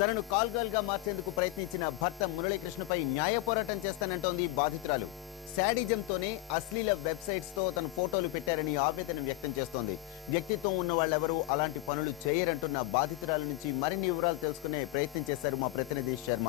తనను call girl గా మార్చేందుకు ప్రయత్నించిన భర్త మురళీకృష్ణపై న్యాయ పోరాటం చేస్తానంటోంది బాధితురాలు. శాడిజంతోనే అశ్లీల వెబ్సైట్స్ తో తన ఫోటోలు పెట్టారని ఆవేదన వ్యక్తం చేస్తోంది. వ్యక్తిత్వం ఉన్న వాళ్ళెవరూ అలాంటి పనులు చేయరంటున్న బాధితురాల నుంచి మరిన్ని వివరాలు తెలుసుకునే ప్రయత్నం చేశారు మా ప్రతినిధి శర్మ.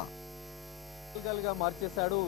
గా మార్చేశాడు.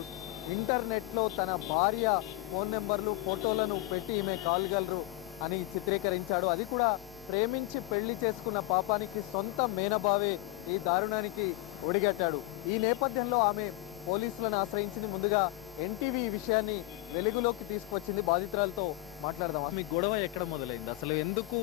ఇంటర్నెట్లో తన భార్య ఫోన్ నెంబర్లు ఫోటోలను పెట్టి ఈమె కాల్ గర్ల్ అని చిత్రీకరించాడు. అది కూడా ప్రేమించి పెళ్లి చేసుకున్న పాపానికి సొంత మేనబావే ఈ దారుణానికి ఒడిగట్టాడు. ఈ నేపథ్యంలో ఆమె పోలీసులను ఆశ్రయించింది. ముందుగా ఎన్టీవీ ఈ విషయాన్ని వెలుగులోకి తీసుకువచ్చింది. బాధితురాలతో మాట్లాడదాం. మీ గొడవ ఎక్కడ మొదలైంది? అసలు ఎందుకు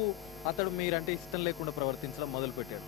అతడు మీరంటే ఇష్టం లేకుండా ప్రవర్తించడం మొదలు పెట్టాడు?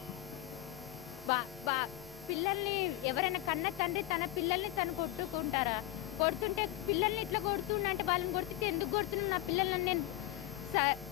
పిల్లల్ని ఎవరైనా కన్న తండ్రి తన పిల్లల్ని తను కొట్టుకుంటారా? కొడుతుంటే పిల్లల్ని ఇట్లా కొడుతుంటే వాళ్ళని కొడుతుంటే ఎందుకు కొడుతున్నావు? నా పిల్లలని నేను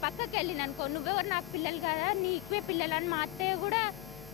పక్కకి వెళ్ళిన అనుకో, నువ్వెవరు నాకు పిల్లలు కదా, నీకువే పిల్లలు అని మా అత్తయ్య కూడా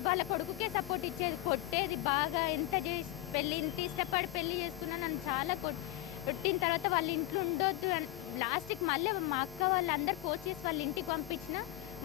వాళ్ళ కొడుకుకే సపోర్ట్ ఇచ్చేది, కొట్టేది బాగా. ఎంత చేసి పెళ్ళి ఇంత ఇష్టపడి పెళ్లి చేసుకున్నా నన్ను చాలా కొట్టిన తర్వాత వాళ్ళ ఇంట్లో ఉండొద్దు అని లాస్ట్కి మళ్ళీ మా అక్క వాళ్ళందరూ ఫోర్స్ చేసి వాళ్ళ ఇంటికి పంపించిన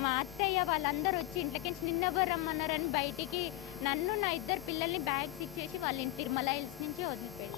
మా అత్తయ్య వాళ్ళందరూ వచ్చి ఇంట్లోకి నిన్నెవరు రమ్మన్నారని బయటికి నన్ను నా ఇద్దరు పిల్లల్ని బ్యాగ్స్ ఇచ్చేసి వాళ్ళ ఇంటి తిరుమల హిల్స్ నుంచి వదిలిపోయి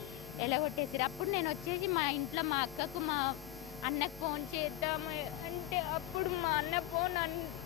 ఎలాగొట్టేసారు. అప్పుడు నేను వచ్చేసి మా ఇంట్లో మా అక్కకు మా అన్నకు ఫోన్ చేద్దాము అంటే అప్పుడు మా అన్న ఫోన్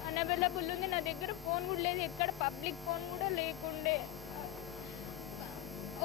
అన్అవైలబుల్ ఉంది, నా దగ్గర ఫోన్ కూడా లేదు, ఎక్కడ పబ్లిక్ ఫోన్ కూడా లేకుండే.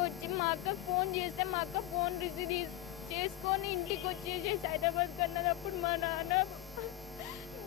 వచ్చి మా అక్కకు ఫోన్ చేస్తే మా అక్క ఫోన్ రిసీవ్ చేసుకొని ఇంటికి వచ్చేసి హైదరాబాద్ కన్నదప్పుడు మా నాన్న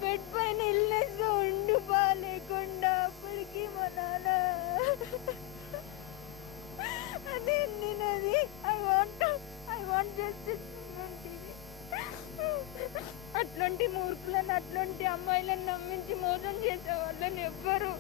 బెడ్ పైన ఇల్నెస్గా ఉండు బాగాలేకుండా అప్పటికి మా నాన్న అదే నేనది ఐ వాంట్ జస్టిస్. అట్లాంటి మూర్ఖులను అట్లాంటి అమ్మాయిలను నమ్మించి మోసం చేసే వాళ్ళని ఎవ్వరు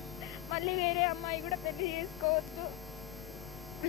మళ్ళీ వేరే అమ్మాయి కూడా పెళ్లి చేసుకోవద్దు.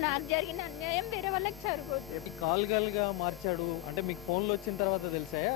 నాకు జరిగిన అన్యాయం వేరే వాళ్ళకి జరగవద్దు. కాల్ గర్ల్ గా మార్చాడు అంటే మీకు ఫోన్లు వచ్చిన తర్వాత తెలిసాయా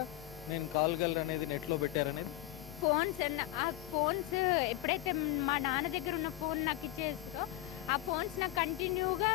నేను కాల్ గర్ల్ అనేది నెట్లో పెట్టారనేది? ఆ ఫోన్స్ ఎప్పుడైతే మా నాన్న దగ్గర ఉన్న ఫోన్ నాకు ఇచ్చేసో ఆ ఫోన్స్ నాకు కంటిన్యూగా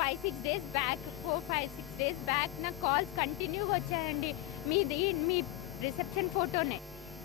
5-6 days బ్యాక్ 4-5-6 days బ్యాక్ నాకు కాల్స్ కంటిన్యూగా వచ్చాయండి. మీ రిసెప్షన్ ఫోటోనే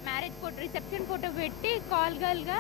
మ్యారేజ్ ఫోటో రిసెప్షన్ ఫోటో పెట్టి కాల్ గర్ల్గా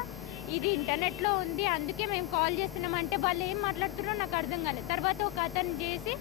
ఇది ఇంటర్నెట్లో ఉంది అందుకే మేము కాల్ చేస్తున్నామంటే వాళ్ళు ఏం మాట్లాడుతున్నారో నాకు అర్థం కాలేదు. తర్వాత ఒక అతను చేసి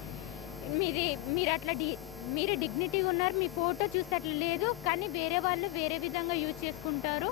మీరు డిగ్నిటీగా ఉన్నారు, మీ ఫోటో చూస్తే అట్లా లేదు, కానీ వేరే వాళ్ళు వేరే విధంగా యూజ్ చేసుకుంటారు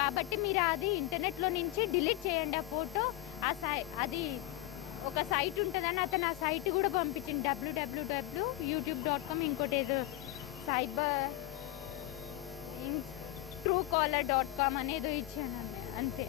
కాబట్టి మీరు అది ఇంటర్నెట్లో నుంచి డిలీట్ చేయండి ఆ ఫోటో. అది ఒక సైట్ ఉంటుందని అతను ఆ సైట్ కూడా పంపించింది, www.youtube.com, ఇంకోటి ఏదో సైబర్ truecaller.com అనేదో ఇచ్చాను అంతే.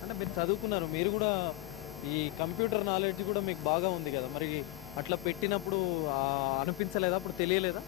అంటే మీరు చదువుకున్నారు, మీరు కూడా ఈ కంప్యూటర్ నాలెడ్జ్ కూడా మీకు బాగా ఉంది కదా, మరి అట్లా పెట్టినప్పుడు అనిపించలేదా? అప్పుడు తెలియలేదా?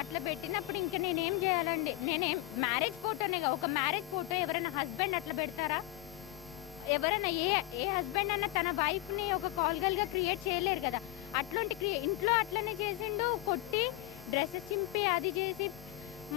అట్లా పెట్టినప్పుడు ఇంకా నేనేం చేయాలండి? నేనేం మ్యారేజ్ ఫోటోనేగా, ఒక మ్యారేజ్ ఫోటో ఎవరైనా హస్బెండ్ అట్లా పెడతారా? ఎవరైనా ఏ హస్బెండ్ అన్న తన వైఫ్ని ఒక కాల్ గర్ల్గా క్రియేట్ చేయలేరు కదా. అట్లాంటి ఇంట్లో అట్లనే చేసిండు, కొట్టి డ్రెస్సెస్ చింపి అది చేసి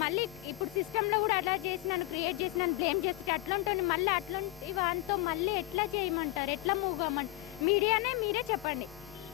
మళ్ళీ ఇప్పుడు సిస్టంలో కూడా అట్లా చేసి నన్ను క్రియేట్ చేసి నన్ను బ్లేమ్ చేస్తే అట్లాంటి మళ్ళీ అట్లాంటి వాటితో మళ్ళీ ఎట్లా చేయమంటారు, ఎట్లా మూవ్ కామంటారు? మీరే చెప్పండి.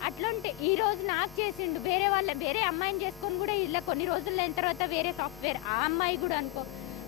అట్లాంటి ఈరోజు నాకు చేసిండు, వేరే అమ్మాయిని చేసుకొని కూడా ఇలా కొన్ని రోజులు అయిన తర్వాత వేరే సాఫ్ట్వేర్ ఆ అమ్మాయి కూడా అనుకో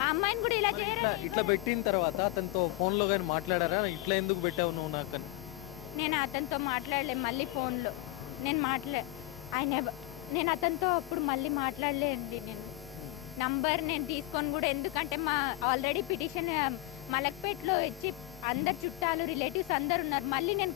ఆ అమ్మాయిని కూడా ఇలా చేయరా? ఇట్లా పెట్టిన తర్వాత అతనితో ఫోన్లో కానీ మాట్లాడారా? ఇట్లా ఎందుకు పెట్టావు నువ్వు నాకు? నేను అతనితో మాట్లాడలే, మళ్ళీ ఫోన్లో నేను అతనితో అప్పుడు మళ్ళీ మాట్లాడలేండి. నేను నంబర్ నేను తీసుకొని కూడా, ఎందుకంటే మా ఆల్రెడీ పిటిషన్ మలక్పేటలో ఇచ్చి అందరు చుట్టాలు రిలేటివ్స్ అందరు ఉన్నారు. మళ్ళీ నేను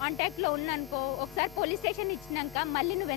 కాంటాక్ట్లో ఉన్నానుకో, ఒకసారి పోలీస్ స్టేషన్ ఇచ్చినాక మళ్ళీ నువ్వు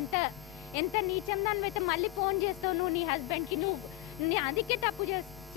ఎంత నీచం దానివైతే మళ్ళీ ఫోన్ చేస్తావు నువ్వు నీ హస్బెండ్కి, నువ్వు అందుకే తప్పు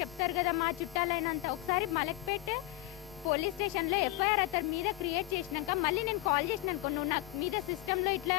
చెప్తారు కదా మా చుట్టాలైనంత. ఒకసారి మలక్పేట పోలీస్ స్టేషన్లో ఎఫ్ఐఆర్ అతని మీద క్రియేట్ చేసినాక మళ్ళీ నేను కాల్ చేసినానుకో, నువ్వు నాకు మీద సిస్టంలో ఇట్లా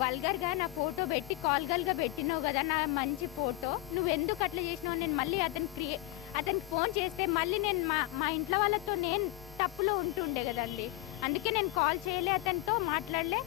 వల్గర్గా నా ఫోటో పెట్టి కాల్ గర్ల్గా పెట్టినావు కదా నా మంచి ఫోటో, నువ్వు ఎందుకు అట్లా చేసినావు? నేను మళ్ళీ అతనికి ఫోన్ చేస్తే మళ్ళీ నేను మా ఇంట్లో వాళ్ళతో నేను తప్పులో ఉంటుండే కదండి, అందుకే నేను కాల్ చేయలే, అతనితో మాట్లాడలే.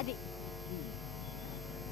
అది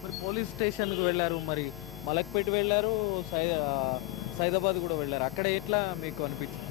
మరి పోలీస్ స్టేషన్కి వెళ్ళారు, మరి మలక్పేట వెళ్ళారు, సైదాబాద్ కూడా వెళ్ళారు, అక్కడ ఎట్లా మీకు అనిపించింది?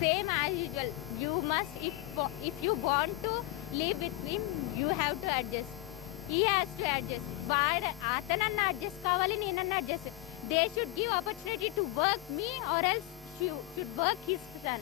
Same as usual. You must, if you want to live with him, you have to adjust. he has to adjust. అతనన్నా అడ్జస్ట్ కావాలి, నేనన్నా adjust. They should give opportunity to work me, or else should work his son.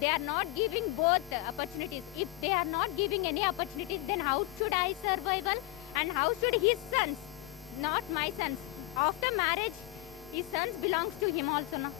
They are not giving both opportunities. If they are not giving any opportunities, then how should I survival, and how should his sons, not my sons? After marriage, his sons belongs to him also, no?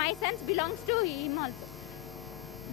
My sons belongs to him also.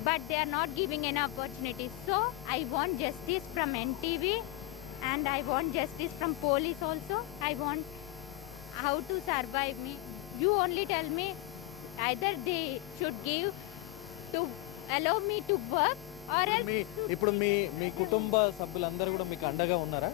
But they are not giving any opportunities. So I want justice from NTV, and I want justice from police also. I want how to survive me. You only tell me, either they should give to allow me to work, or else ఇప్పుడు మీ కుటుంబ సభ్యులందరూ కూడా మీకు అండగా ఉన్నారా?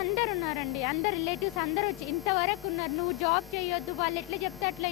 అందరు ఉన్నారండి, అందరు రిలేటివ్స్ అందరూ వచ్చి ఇంతవరకు ఉన్నారు. నువ్వు జాబ్ చేయొద్దు, వాళ్ళు ఎట్లా చెప్తే అట్లా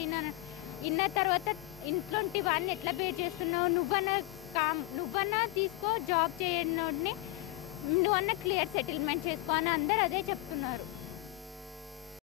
విన్న తర్వాత ఇంట్లోంటి వాడిని ఎట్లా బేర్ చేస్తున్నావు, నువ్వన్నా తీసుకో, జాబ్ చేయనోడిని నువ్వన్నా క్లియర్ సెటిల్మెంట్ చేసుకో అని అందరు అదే చెప్తున్నారు.